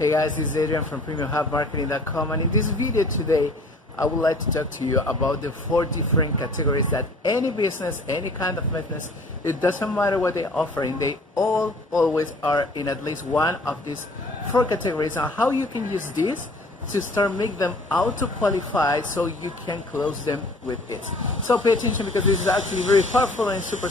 Hey guys, this is Adrian from PremiumHubMarketing.com, and in this video today I would like to talk to you about the 4 different categories that any business, any kind of business, it doesn't matter what they're offering, they all always are in at least one of these 4 categories, and how you can use this to start make them auto-qualify so you can close them with it. So pay attention, because this is actually very powerful and super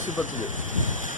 simple to do.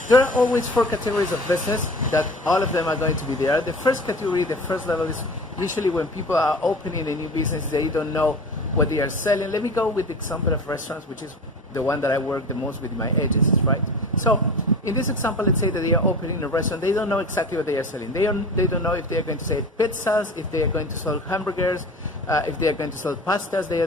There are always 4 categories of business that all of them are going to be there. The first category, the first level, is usually when people are opening a new business, they don't know what they are selling. Let me go with the example of restaurants, which is the one that I work the most with my agencies, right? So in this example, let's say that they are opening a restaurant. They don't know exactly what they are selling. They don't know if they are going to sell pizzas, if they are going to sell hamburgers, if they are going to sell pastas. They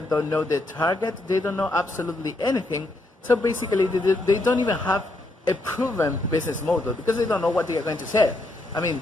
don't know the target. They don't know absolutely anything. So basically, they don't even have a proven business model, because they don't know what they are going to sell. I mean,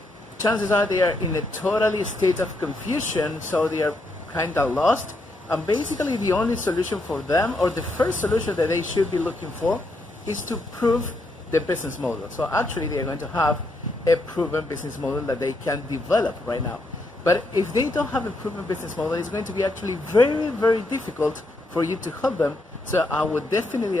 chances are they are in a totally state of confusion, so they are kind of lost. And basically the only solution for them, or the first solution that they should be looking for, is to prove the business model. So actually they are going to have a proven business model that they can develop right now. But if they don't have a proven business model, it's going to be actually very, very difficult for you to help them. So I would definitely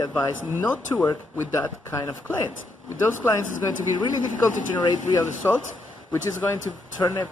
advise not to work with that kind of clients. With those clients, it's going to be really difficult to generate real results, which is going to turn a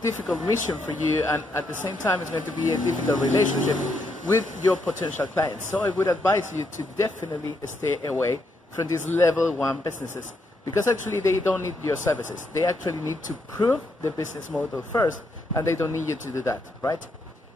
difficult mission for you, and at the same time it's going to be a difficult relationship with your potential clients. So I would advise you to definitely stay away from these level 1 businesses, because actually they don't need your services. They actually need to prove the business model first, and they don't need you to do that, right?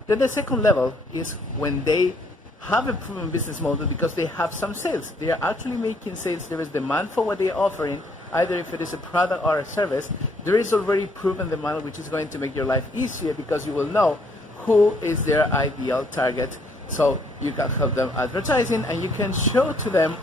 Then the second level is when they have a proven business model because they have some sales. They are actually making sales. There is demand for what they are offering, either if it is a product or a service. There is already proven demand, which is going to make your life easier, because you will know who is their ideal target. So you can help them advertising, and you can show to them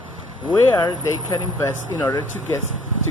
where they can invest in order to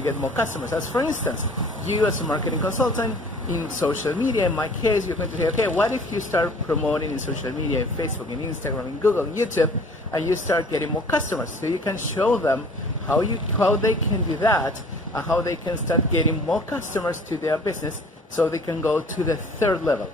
get more customers. As for instance, you as a marketing consultant in social media, in my case, you're going to say, okay, what if you start promoting in social media, in Facebook, in Instagram, in Google, in YouTube, and you start getting more customers? So you can show them how they can do that, and how they can start getting more customers to their business, so they can go to the third level.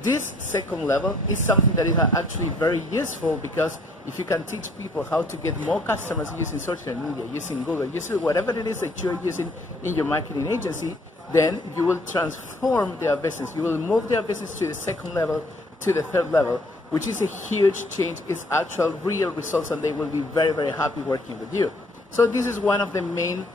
This second level is something that is actually very useful, because if you can teach people how to get more customers using social media, using Google, using whatever it is that you're using in your marketing agency, then you will transform their business. You will move their business to the second level, to the third level, which is a huge change. It's actual real results, and they will be very, very happy working with you. So this is one of the main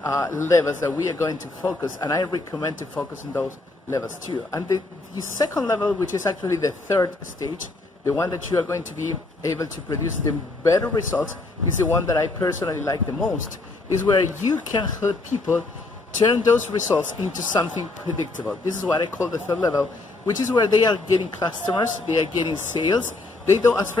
levels that we are going to focus, and I recommend to focus on those levels too. And the second level, which is actually the third stage, the one that you are going to be able to produce the better results, is the one that I personally like the most, is where you can help people turn those results into something predictable. This is what I call the third level, which is where they are getting customers, they are getting sales. They don't, as for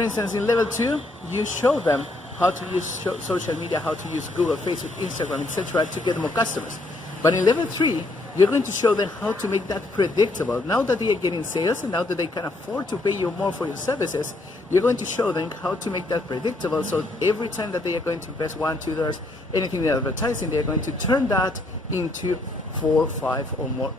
instance, in level 2, you show them how to use social media, how to use Google, Facebook, Instagram, etc. to get more customers. But in level 3, you're going to show them how to make that predictable. Now that they are getting sales, and now that they can afford to pay you more for your services, you're going to show them how to make that predictable. So every time that they are going to invest $1, $2, anything in advertising, they are going to turn that into 4, 5 or more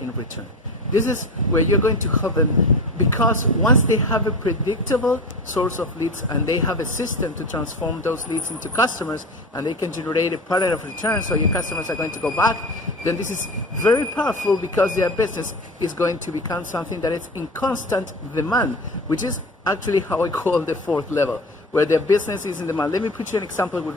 in return. This is where you're going to help them, because once they have a predictable source of leads, and they have a system to transform those leads into customers, and they can generate a pattern of return, so your customers are going to go back, then this is very powerful, because their business is going to become something that is in constant demand, which is actually how I call the 4th level, where their business is in demand. Let me put you an example with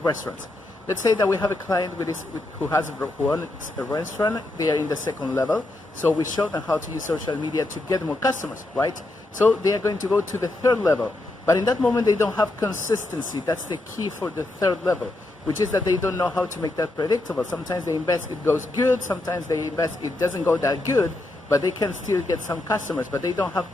restaurants. Let's say that we have a client who owns a restaurant. They are in the second level. So we show them how to use social media to get more customers, right? So they are going to go to the third level. But in that moment, they don't have consistency. That's the key for the third level, which is that they don't know how to make that predictable. Sometimes they invest, it goes good. Sometimes they invest, it doesn't go that good, but they can still get some customers, but they don't have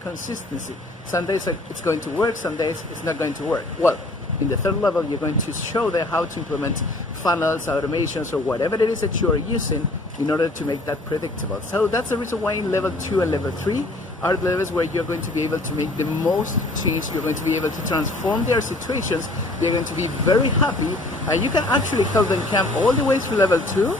consistency. Some days it's going to work, some days it's not going to work. Well, in the third level, you're going to show them how to implement funnels, automations, or whatever it is that you are using in order to make that predictable. So that's the reason why in level 2 and level 3 are the levels where you're going to be able to make the most change. You're going to be able to transform their situations. They're going to be very happy, and you can actually help them come all the way through level 2,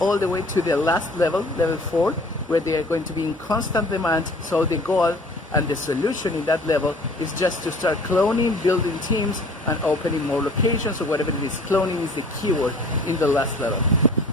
all the way to the last level, level 4, where they are going to be in constant demand. So the goal and the solution in that level is just to start cloning, building teams, and opening more locations or whatever it is. Cloning is the keyword in the last level.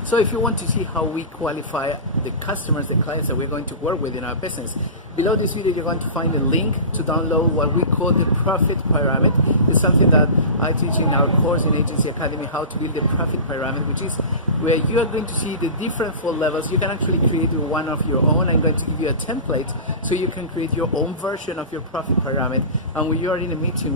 So if you want to see how we qualify the customers, the clients that we're going to work with in our business, below this video you're going to find a link to download what we call the profit pyramid. It's something that I teach in our course in Agency Academy, how to build the profit pyramid, which is where you are going to see the different 4 levels. You can actually create one of your own. I'm going to give you a template so you can create your own version of your profit pyramid. And when you are in a meeting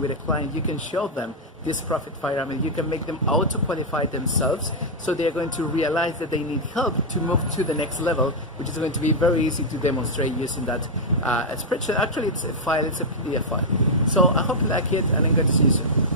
with a client, you can show them this profit pyramid. You can make them auto-qualify themselves, so they're going to realize that they need help to move to the next level, which is going to be very easy to demonstrate using that spreadsheet. Actually, it's a file, it's a PDF file. So I hope you like it, and I'm going to see you soon.